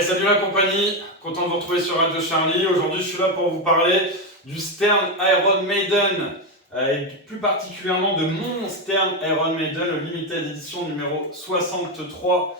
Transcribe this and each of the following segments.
Allez, salut la compagnie, content de vous retrouver sur Radio Charlie. Aujourd'hui, je suis là pour vous parler du Stern Iron Maiden, et plus particulièrement de mon Stern Iron Maiden, le Limited Edition numéro 63.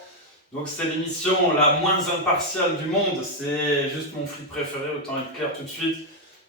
Donc c'est l'émission la moins impartiale du monde, c'est juste mon flip préféré, autant être clair tout de suite.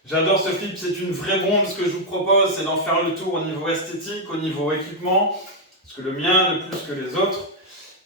J'adore ce flip, c'est une vraie bombe. Ce que je vous propose, c'est d'en faire le tour au niveau esthétique, au niveau équipement, parce que le mien le plus que les autres.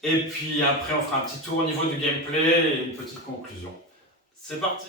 Et puis après, on fera un petit tour au niveau du gameplay et une petite conclusion. C'est parti.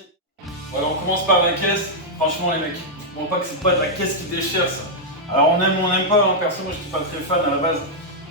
Voilà, on commence par la caisse. Franchement, les mecs, je ne vois pas que c'est pas de la caisse qui déchire ça. Alors on aime ou on n'aime pas, hein. Perso, moi je suis pas très fan à la base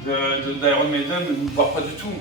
d'Iron Maiden, voire pas du tout.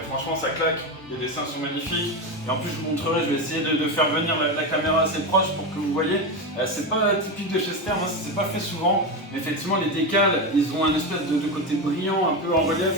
Et franchement, ça claque. Les dessins sont magnifiques. Et en plus, je vous montrerai, je vais essayer de faire venir la caméra assez proche pour que vous voyez. C'est pas typique de chez Stern, hein, c'est pas fait souvent. Mais effectivement, les décals, ils ont un espèce de côté brillant, un peu en relief.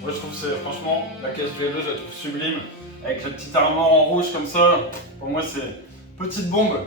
Moi, je trouve que c'est franchement, la caisse V2, je la trouve sublime. Avec la petite armoire en rouge comme ça. Pour moi, c'est petite bombe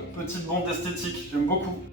d'esthétique. J'aime beaucoup.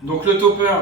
Donc le topper,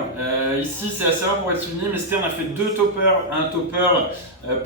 ici c'est assez rare pour être souligné, mais Stern a fait deux toppers. Un topper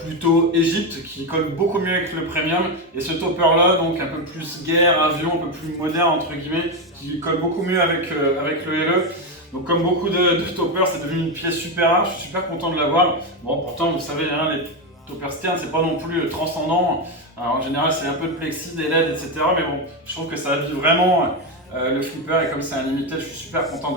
plutôt Égypte qui colle beaucoup mieux avec le premium, et ce topper là, donc un peu plus guerre, avion, un peu plus moderne entre guillemets, qui colle beaucoup mieux avec le LE. Donc comme beaucoup de toppers, c'est devenu une pièce super rare, je suis super content de l'avoir. Bon, pourtant vous savez, hein, les toppers Stern c'est pas non plus transcendant. Alors, en général c'est un peu de plexi, des LED, etc. Mais bon, je trouve que ça habille vraiment le flipper, et comme c'est un limited, je suis super content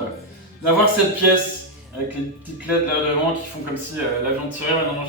d'avoir cette pièce avec les petites LED là devant qui font comme si l'avion tirait. Ouais, non,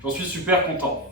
j'en suis super content.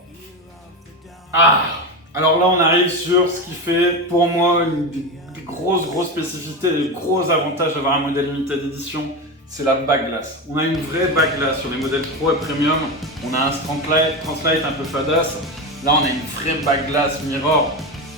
Ah, alors là on arrive sur ce qui fait pour moi une des grosses spécificités, les gros avantages d'avoir un modèle limited edition, c'est la back glace. On a une vraie back glace sur les modèles Pro et Premium. On a un Translight un peu fadasse. Là on a une vraie back glace mirror.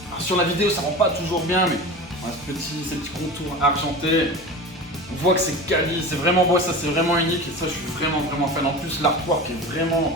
Alors, sur la vidéo ça rend pas toujours bien, mais on a ces petits contours argentés. On voit que c'est quali, c'est vraiment beau, ça c'est vraiment unique, et ça je suis vraiment fan. En plus l'artwork est vraiment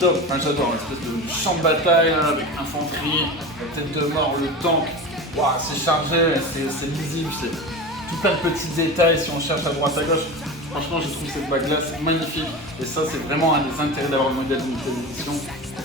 top, enfin, j'adore l'espèce de champ de bataille là, avec infanterie, la tête de mort, le tank. Waouh, c'est chargé, c'est lisible, c'est tout plein de petits détails si on cherche à droite à gauche. Franchement, je trouve cette bague glace magnifique, et ça c'est vraiment un des intérêts d'avoir le modèle limited edition,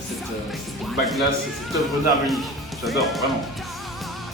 cette bague glace, cette œuvre d'art unique. J'adore vraiment.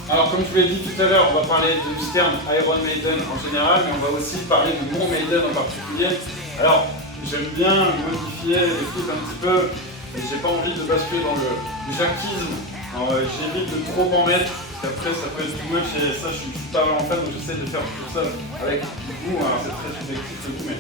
Alors comme je vous l'ai dit tout à l'heure, on va parler du Stern Iron Maiden en général, mais on va aussi parler de mon Maiden en particulier. Alors j'aime bien modifier les flips un petit peu, et j'ai pas envie de basculer dans le jackisme. J'évite de trop en mettre, parce qu'après ça peut être too much, et ça je suis pas vraiment fan, donc j'essaie de faire tout ça avec goût. Alors c'est très subjectif et tout, mais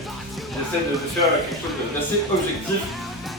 j'essaie de faire quelque chose d'assez objectif.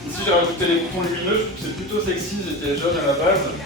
Ici j'ai rajouté les boutons lumineux, je trouve que c'est plutôt sexy, j'étais jeune à la base.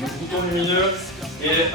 Donc boutons lumineux et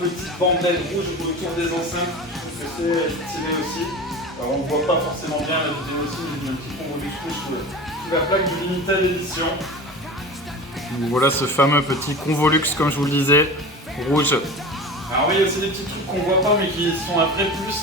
petite bandelle rouge autour des enceintes, je trouve que c'est stylé aussi. Alors on ne voit pas forcément bien la vidéo aussi, mais j'ai un petit convolute sous la plaque du Limited Edition. Donc voilà ce fameux petit Convolux, comme je vous le disais, rouge. Alors oui, il y a aussi des petits trucs qu'on ne voit pas mais qui sont un vrai plus.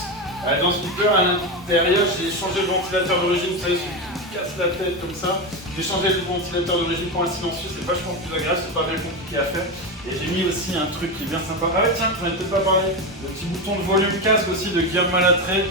Dans ce flipper, à l'intérieur, j'ai changé le ventilateur d'origine, vous savez, celui qui casse la tête comme ça. J'ai changé le ventilateur d'origine pour un silencieux, c'est vachement plus agréable, c'est pas bien compliqué à faire. Et j'ai mis aussi un truc qui est bien sympa. Ah ouais, tiens, j'en ai peut-être pas parlé. Le petit bouton de volume casque aussi de Guillaume Malatré.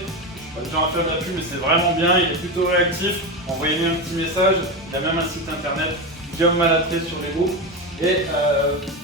Pas de genre à faire de la pub, mais c'est vraiment bien, il est plutôt réactif. Envoyez-lui un petit message, il a même un site internet, Guillaume Malatré sur les groupes. Et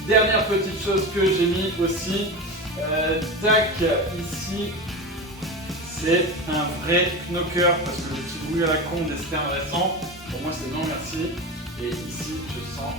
dernière petite chose que j'ai mis aussi, tac, ici, c'est un vrai knocker, parce que le petit bruit à la con des Stern récents, pour moi c'est non merci. Et ici, je sens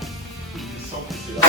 que c'est là.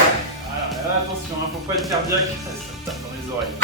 Alors, attention, hein, faut pas être cardiaque, ça tape dans les oreilles.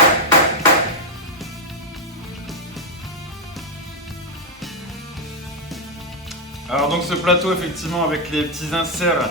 Alors donc ce plateau effectivement avec les petits inserts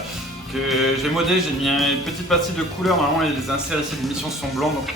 que j'ai modé, j'ai mis une petite partie de couleur. Normalement il y a des inserts ici, les missions sont blancs, donc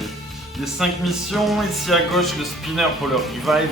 les 5 missions. Ici à gauche le spinner pour le revive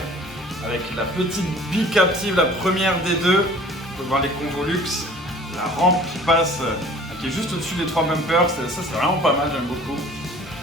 avec la petite bille captive, la première des deux. On peut voir les convolux, la rampe qui passe, qui est juste au-dessus des 3 bumpers. Ça c'est vraiment pas mal, j'aime beaucoup.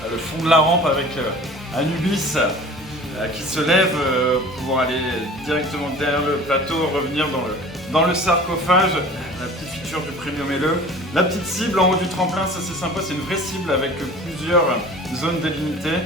Le fond de la rampe avec Anubis qui se lève pour aller directement derrière le plateau, revenir dans le sarcophage. La petite feature du Premium LE. La petite cible en haut du tremplin, ça c'est sympa, c'est une vraie cible avec plusieurs zones délimitées.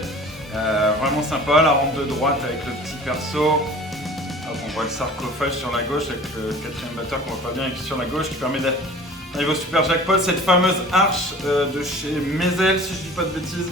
Vraiment sympa, la rampe de droite avec le petit perso. Hop, on voit le sarcophage sur la gauche avec le quatrième batteur qu'on voit pas bien et qui est sur la gauche qui permet d'arriver au super jackpot. Cette fameuse arche de chez Mezel, si je dis pas de bêtises.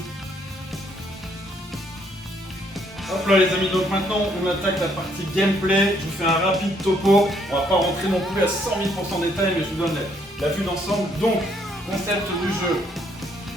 Hop là les amis, donc maintenant on attaque la partie gameplay. Je vous fais un rapide topo. On va pas rentrer non plus à 100 000% détails, mais je vous donne la vue d'ensemble. Donc, concept du jeu.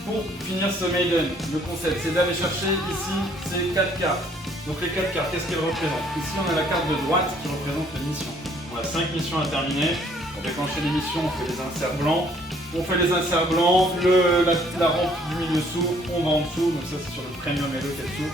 Pour finir ce Maiden, le concept c'est d'aller chercher ici ces 4 cartes. Donc les 4 cartes, qu'est-ce qu'elles représentent? Ici on a la carte de droite qui représente les missions. On a 5 missions à terminer. Pour déclencher les missions, on fait les inserts blancs. On fait les inserts blancs, la rampe du milieu s'ouvre, on va en dessous, donc ça c'est sur le Premium LE qui est dessous.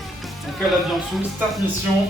On cale la vie en dessous, start mission,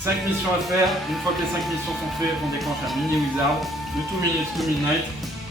5 missions à faire. Une fois que les 5 missions sont faites, on déclenche un mini wizard de 2 minutes to midnight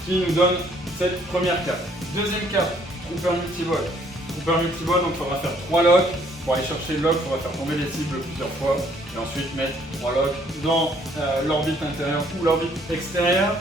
qui nous donne cette première carte. Deuxième carte, Trooper Multiball. Trooper Multiball, donc il faudra faire 3 locks. Pour aller chercher le lock, il faudra faire tomber les cibles plusieurs fois et ensuite mettre 3 locks dans l'orbite intérieure ou l'orbite extérieure.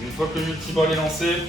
Une fois que le multiball est lancé,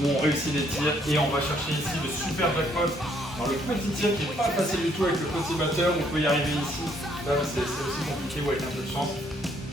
on réussit les tirs et on va chercher ici le super jackpot dans le petit tir qui n'est pas facile du tout avec le petit batteur. On peut y arriver ici, là c'est aussi compliqué ou avec un peu de chance.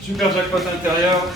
Super jackpot intérieur,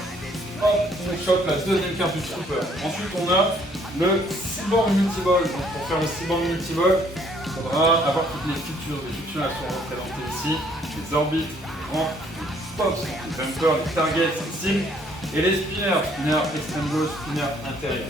hop, on chope la deuxième carte du trooper. Ensuite on a le cyborg multiball. Donc pour faire le cyborg multiball, il faudra avoir toutes les features. Les features elles sont représentées ici, les orbites, les rampes, les pops, les bumpers, les targets, les cibles et les spinners, spinner extrême gauche, spinner intérieur.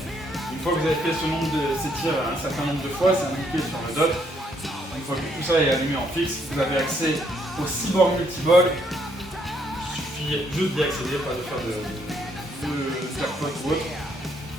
Une fois que vous avez fait ces tirs un certain nombre de fois, c'est indiqué sur le dot. Une fois que tout ça est allumé en fixe, vous avez accès au cyborg multiball. Il suffit juste d'y accéder, pas de faire de jackpot ou autre.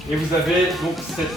Et vous avez donc cette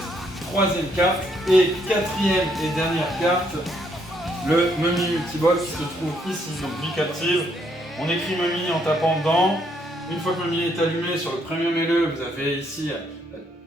troisième carte et quatrième et dernière carte, le Mummy Multiball qui se trouve ici, donc vie captive. On écrit Mummy en tapant dedans. Une fois que Mummy est allumé sur le Premium LE, vous avez ici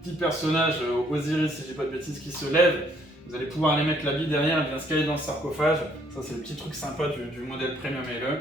petit personnage Osiris, si je dis pas de bêtises, qui se lève. Vous allez pouvoir aller mettre l'habit derrière, elle vient se caler dans le sarcophage. Ça c'est le petit truc sympa du modèle Premium LE.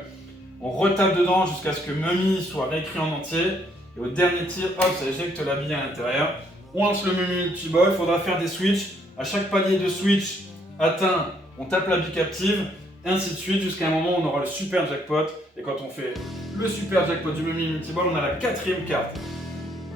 On retape dedans jusqu'à ce que Mummy soit réécrit en entier. Et au dernier tir, hop, ça éjecte l'habit à l'intérieur. On lance le Mummy Multiball, il faudra faire des switches. À chaque palier de switch atteint, on tape l'habit captive, et ainsi de suite, jusqu'à un moment où on aura le super jackpot. Et quand on fait le super jackpot du Mummy Multiball, on a la quatrième carte.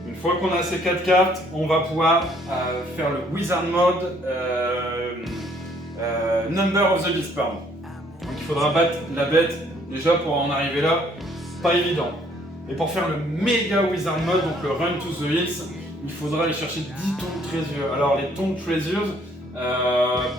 Une fois qu'on a ces 4 cartes, on va pouvoir faire le Wizard Mode Number of the Beast, pardon. Donc il faudra battre la bête. Déjà pour en arriver là, pas évident. Et pour faire le méga Wizard Mode, donc le Run to the Hills, il faudra aller chercher 10 Tomb Treasures. Alors les Tomb Treasures,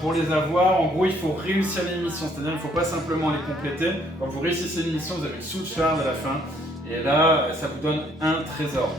pour les avoir, en gros il faut réussir les missions, c'est-à-dire il ne faut pas simplement les compléter. Quand vous réussissez une mission, vous avez une Soul Shard à la fin, et là ça vous donne un trésor.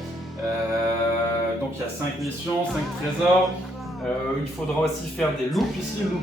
Donc il y a 5 missions, 5 trésors. Il faudra aussi faire des loops ici, loop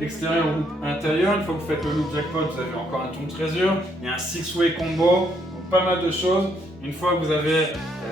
extérieur, loop intérieur. Une fois que vous faites le loop jackpot, vous avez encore un Tomb Treasure. Il y a un 6-way combo, donc pas mal de choses. Une fois que vous avez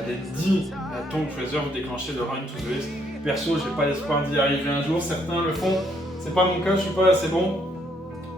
les 10 Tomb Treasure, vous déclenchez le Run to the Hills. Perso, j'ai pas l'espoir d'y arriver un jour. Certains le font, c'est pas mon cas, je suis pas là, c'est bon.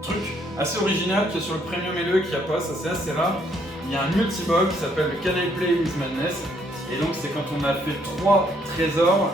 Truc assez original qui est sur le Premium LE qui a pas, ça c'est assez rare. Il y a un multiball qui s'appelle le Can I Play with Madness. Et donc c'est quand on a fait 3 trésors,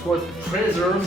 3 treasures,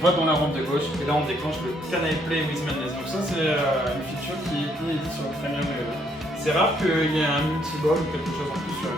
on va dans la rampe de gauche et là on déclenche le Can I Play with Madness. Donc ça c'est une feature qui est inédite sur le Premium LE. C'est rare qu'il y ait un multiball ou quelque chose en plus sur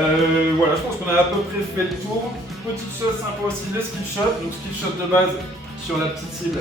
le LE. Voilà, je pense qu'on a à peu près fait le tour. Petite chose sympa aussi, les skill shots. Donc skill shot de base sur la petite cible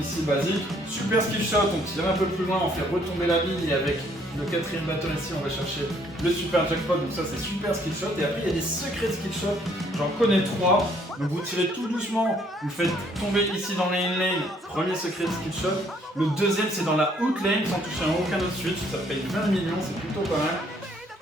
ici basique. Super skill shot, on tire un peu plus loin, on fait retomber la bille et avec le quatrième batteur ici, on va chercher le super jackpot, donc ça c'est super skill shot. Et après il y a des secrets skill shot, j'en connais 3. Donc vous tirez tout doucement, vous faites tomber ici dans les in-lane, premier secret skill shot. Le deuxième c'est dans la out lane sans toucher à aucun autre switch, ça paye 20 millions, c'est plutôt pas mal.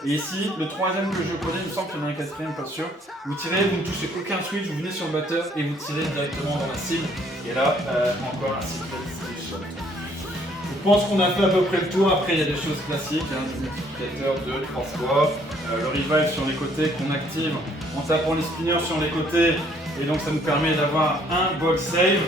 Et ici, le troisième que je connais, il me semble qu'il y en a un quatrième, pas sûr. Vous tirez, vous ne touchez aucun switch, vous venez sur le batteur et vous tirez directement dans la cible. Et là, encore un secret skill shot. Je pense qu'on a fait à peu près le tour. Après, il y a des choses classiques, des multiplicateurs, 2, 3 fois, le revive sur les côtés qu'on active en tapant les spinners sur les côtés. Et donc, ça nous permet d'avoir un box save.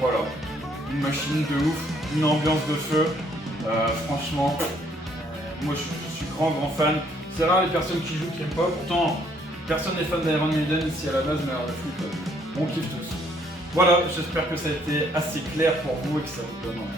Voilà, une machine de ouf. une ambiance de feu. Franchement, moi je suis grand fan. C'est rare les personnes qui jouent qui n'aiment pas. Pourtant, personne n'est fan d'Iron Maiden ici à la base, mais alors le flip, on kiffe tous. Voilà, j'espère que ça a été assez clair pour vous et que ça vous donne envie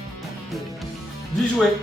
d'y jouer.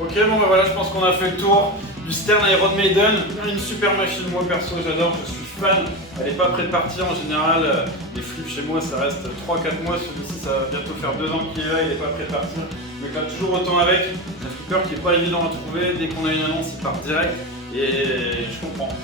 Ok, bon bah voilà, je pense qu'on a fait le tour du Stern Iron Maiden. Une super machine, moi perso j'adore, je suis fan. Elle n'est pas prête de partir en général. Les flips chez moi ça reste 3-4 mois, celui-ci ça va bientôt faire 2 ans qu'il est là, il n'est pas prêt de partir. Je m'éclate toujours autant avec. C'est un flipper qui n'est pas évident à trouver, dès qu'on a une annonce il part direct. Et je comprends,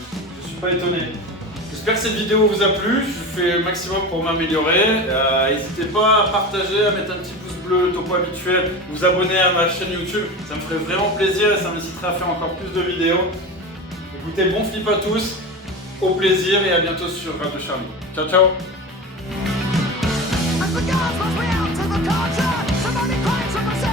je suis pas étonné. J'espère que cette vidéo vous a plu, je fais le maximum pour m'améliorer. N'hésitez pas à partager, à mettre un petit pouce bleu, le topo habituel, vous abonner à ma chaîne YouTube, ça me ferait vraiment plaisir et ça m'inciterait à faire encore plus de vidéos. Écoutez, bon flip à tous, au plaisir et à bientôt sur Radio Charlie. Ciao ciao.